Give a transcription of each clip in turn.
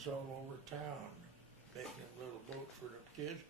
signs all over town, making a little boat for the kids.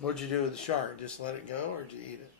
What'd you do with the shark? Just let it go, or did you eat it?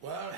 Well,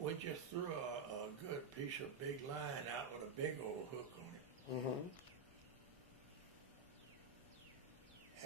we just threw a good piece of big line out with a big old hook on it. Mm-hmm.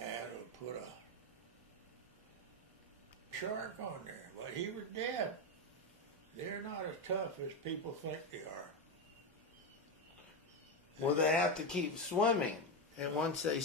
And we put a shark on there, but he was dead. They're not as tough as people think they are. Well, they have to keep swimming, and once they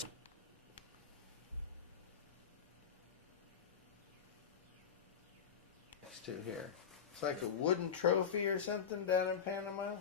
next to here, it's like a wooden trophy or something down in Panama.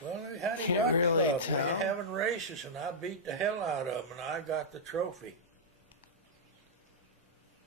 Well, they had a Can't yacht really club. tell. We were having races, and I beat the hell out of them, and I got the trophy.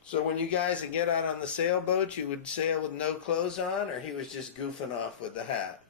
So when you guys would get out on the sailboat, you would sail with no clothes on, or he was just goofing off with the hat?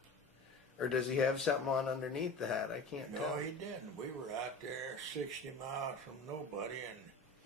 Or does he have something on underneath the hat? I can't No, tell. he didn't. We were out there 60 miles from nobody, and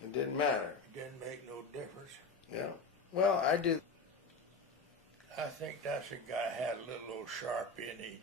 It didn't matter. it didn't make no difference. Yeah. Well, I did. I think that's a guy had a little old Sharpie, and he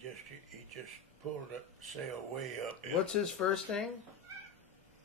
just pulled the sail way up. What's his first name?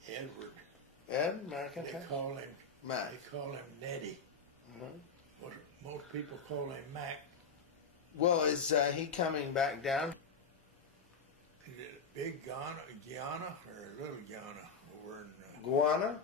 Edward? Ed They McIntyre? call him. Mac. They call him Nettie. Mhm. Most people call him Mac. Well, is he coming back down? Is it big Guyana or little Guyana over in Guana?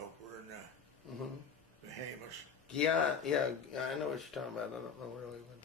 over in Mm-hmm. Bahamas? Yeah, I know what you're talking about. I don't know where he went.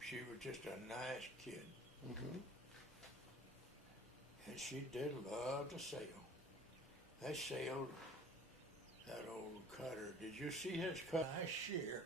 She was just a nice kid, Mm-hmm. and she did love to sail. They sailed that old cutter. Did you see his cutter? Nice sheer.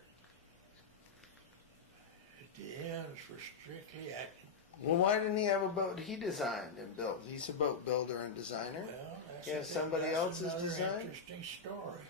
At the ends were strictly acting. Well, why didn't he have a boat he designed and built? He's a boat builder and designer. Well, that's Yeah, somebody that's else's another design? Interesting story.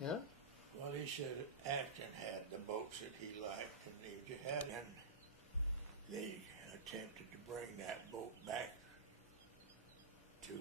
Yeah. Well, he said Acton had the boats that he liked, and he had, and they attempted to bring that boat back to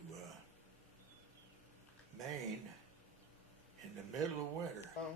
Maine in the middle of winter. Oh.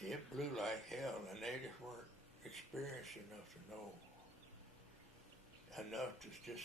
It blew like hell, and they just weren't experienced enough to know enough to just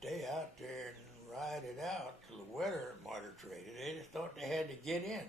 stay out there and ride it out till the weather moderated. They just thought they had to get in.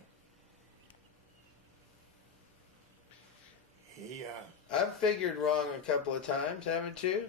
He, I've figured wrong a couple of times, haven't you?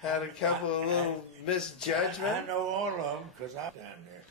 Had a couple of little misjudgments. I know all of them because I was down there,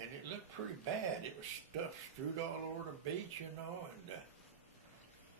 and it looked pretty bad. It was stuff strewed all over the beach, and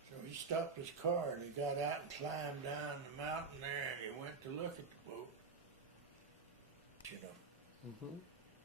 so he stopped his car and he got out and climbed down the mountain there, and he went to look at the boat. Mm-hmm.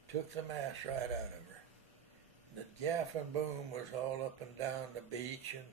Took the mast right out of her. The gaff and boom was all up and down the beach, and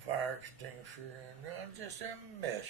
fire extinguisher, and just a mess,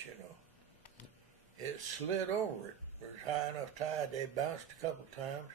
It slid over it. There was high enough tide, they bounced a couple times.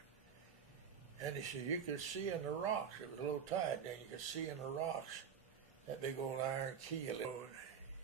And he said, you could see in the rocks, it was low tide then, you could see in the rocks, that big old iron keel.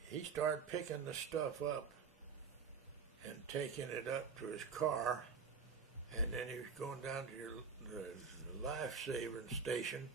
He started picking the stuff up and taking it up to his car, and then he was going down to the life-saving station,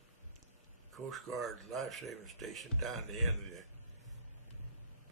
Coast Guard life-saving station down the end of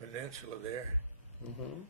the peninsula there, Mm-hmm.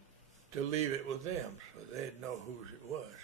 to leave it with them so they'd know whose it was.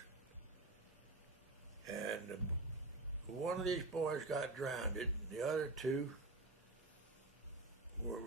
And one of these boys got drowned, and the other two were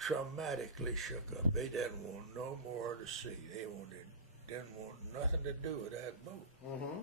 traumatically shook up. They didn't want no more to see. They didn't want nothing to do with that boat. Mm-hmm.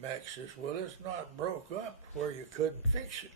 Max says, well, it's not broke up where you couldn't fix it.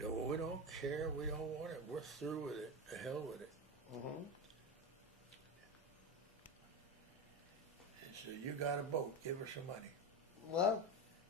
So, well, we don't care. We don't want it. We're through with it. The hell with it. Mm-hmm. And so you got a boat. Give her some money. Well,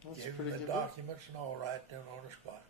that's Give pretty him the good. documents and all right down on the spot.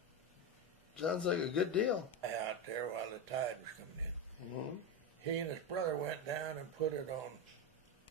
Sounds like a good deal. Out there while the tide was coming in. Mm-hmm. He and his brother went down and put it on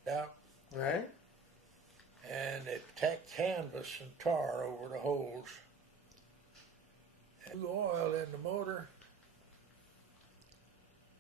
down, Right? and they tacked canvas and tar over the holes oil in the motor.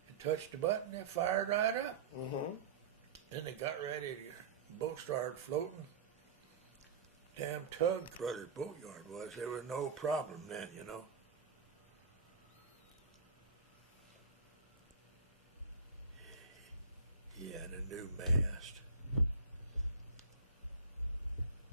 It touched the button, it fired right up. Mm-hmm. Then they got ready, the boat started floating. Damn tug, Brothers Boatyard was. There was no problem then, you know. He had a new mast.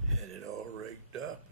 Had it all rigged up.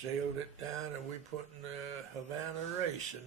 Sailed it down, and we put in the Havana race the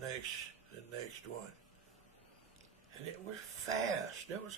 next one. And it was fast. It was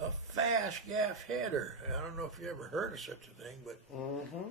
a fast gaff header. I don't know if you ever heard of such a thing, but Mm-hmm.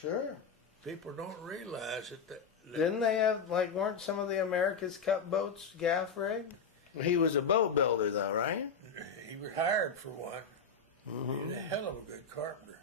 Sure. people don't realize that Didn't they have, like, weren't some of the America's Cup boats gaff rigged? He was a boat builder, though, right? he was hired for one. Mm-hmm. He was a hell of a good carpenter.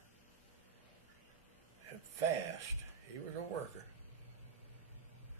And fast. He was a worker.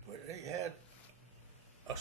But he had a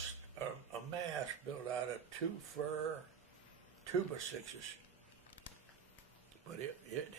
mast built out of 2 fur 2x6s. But it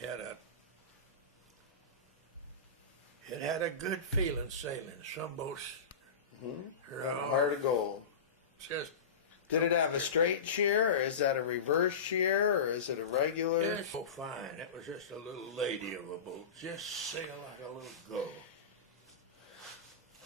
had a good feeling sailing. Some boats are Heart of gold. just Did it have a straight shear, or is that a reverse shear, or is it a regular? it's so fine. It was just a little lady of a boat. Just sail like a little gull.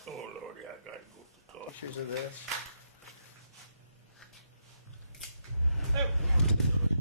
Oh Lordy, I gotta go to the car. Pictures of this. That was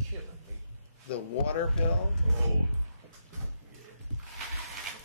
killing me. The water pill. Oh, yeah. My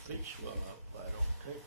feet swell up if I don't take it.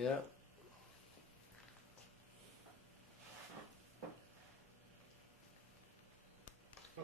Yeah.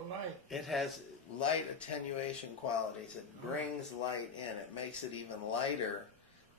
Light. It has light attenuation qualities. It brings light in. It makes it even lighter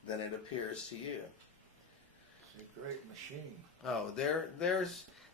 than it appears to you. It's a great machine. Oh,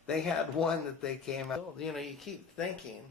they had one that they came out. You know, you keep thinking,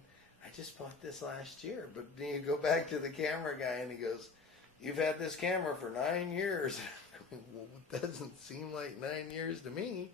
I just bought this last year, but then you go back to the camera guy and he goes, "You've had this camera for 9 years." Well, it doesn't seem like 9 years to me.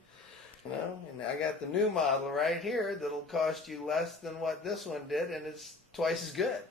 You know, and I got the new model right here that'll cost you less than what this one did, and it's twice as good.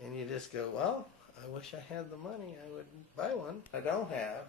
And you just go, well, I wish I had the money. I would buy one. I don't have.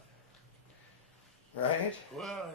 Right? Well,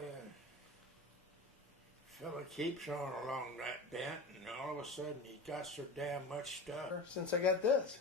fella keeps on along that bent, and all of a sudden he got so damn much stuff. Since I got this,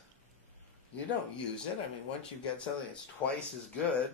you don't use it. I mean, once you've got something that's twice as good,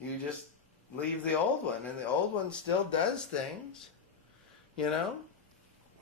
you just leave the old one, and the old one still does things, you know.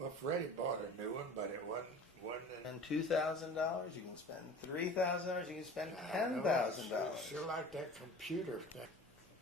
Well, Freddie bought a new one, but it wasn't. And $2,000, you can spend $3,000, you can spend $10,000. It's sure like that computer thing.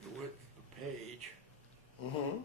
You width the page Mm-hmm.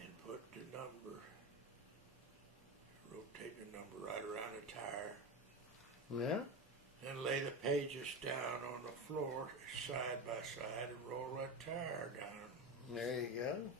and put the number, rotate the number right around the tire. Yeah. Then lay the pages down on the floor side by side and roll that tire down. There you go.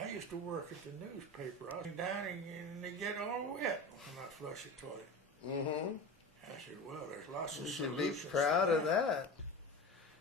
I used to work at the newspaper. I was down and they get all wet when I flush the toilet. Mm-hmm. I said, well, there's lots of You should solutions. be proud to of that.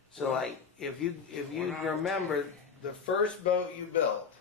So, Well, like, if you when I was remember the first boat you built,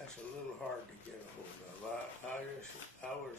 That's a little hard to get a hold of. I was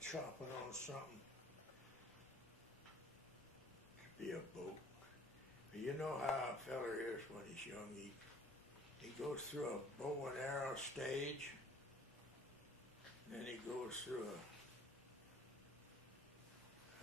chopping on something to be a boat. But you know how a feller is when he's young. He goes through a bow and arrow stage, then he goes through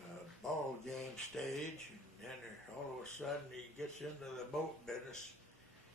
a ball game stage, and then all of a sudden he gets into the boat business,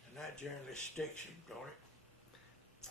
and that generally sticks him, don't it?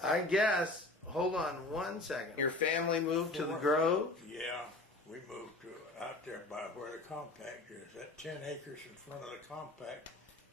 I guess, hold on one second. Your family moved to the Grove? Yeah, we moved to out there by where the compact is. That 10 acres in front of the compact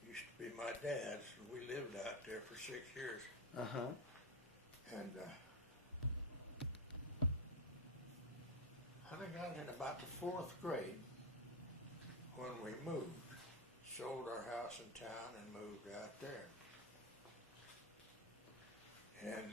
used to be my dad's. We lived out there for 6 years. Uh-huh. And I think I was in about the 4th grade when we moved. Sold our house in town and moved out there. And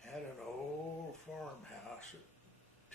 had an old farmhouse.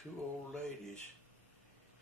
2 old ladies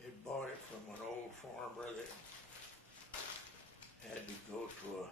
had bought it from an old farmer that had to go to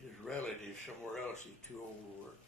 his relatives somewhere else. He's too old to work.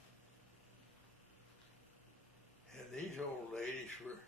And these old ladies were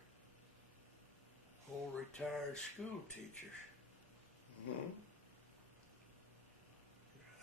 old retired school teachers. Mm-hmm.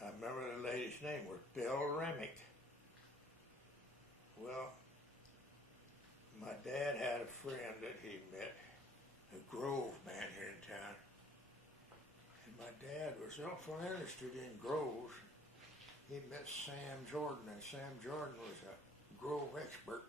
I remember the lady's name was Bill Remick. Well, my dad had a friend that he met, a Grove man here in town. And my dad was awful interested in groves. He met Sam Jordan, and Sam Jordan was a grove expert.